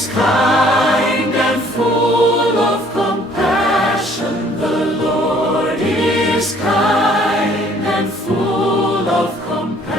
is kind and full of compassion. The Lord is kind and full of compassion.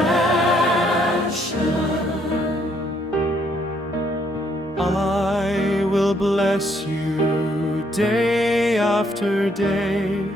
I will bless you day after day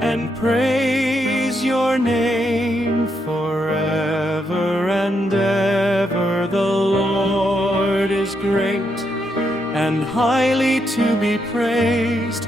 and praise your name forever and ever. The Lord is great and highly to be praised.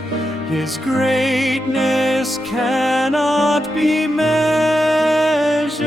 His greatness cannot be measured.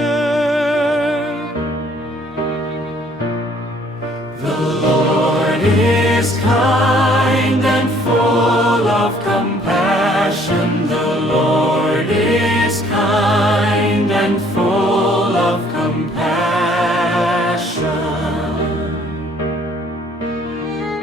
The Lord is kind and full of compassion. The Lord is kind and full of compassion.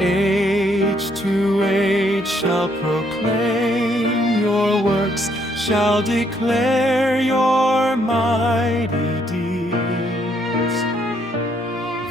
Age to age shall proclaim your works, shall declare your mighty deeds.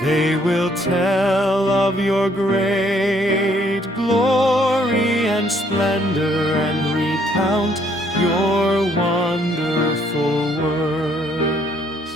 They will tell of your great glory and splendor and recount your wonderful works.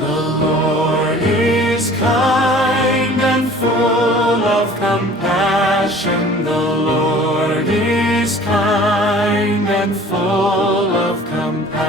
The Lord is kind and full of compassion. The Lord is kind and full of compassion.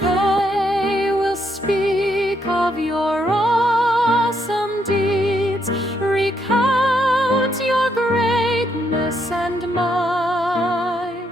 They will speak of your awesome deeds, recount your greatness and might.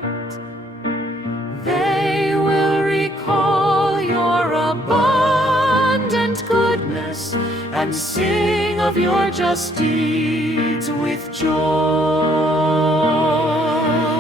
They will recall your abundant goodness and sing of your just deeds with joy.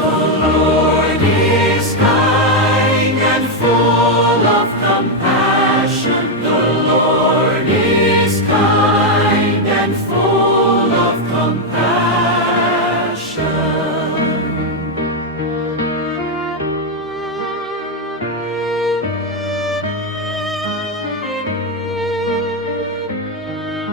The Lord is kind and full of compassion. The Lord is kind and full of compassion.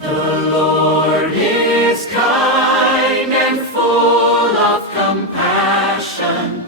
The Lord is kind and full of compassion,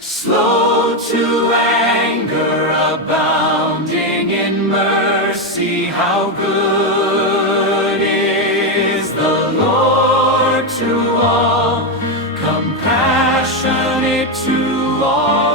slow to anger, abounding in mercy. How good is the Lord to all, compassionate to all.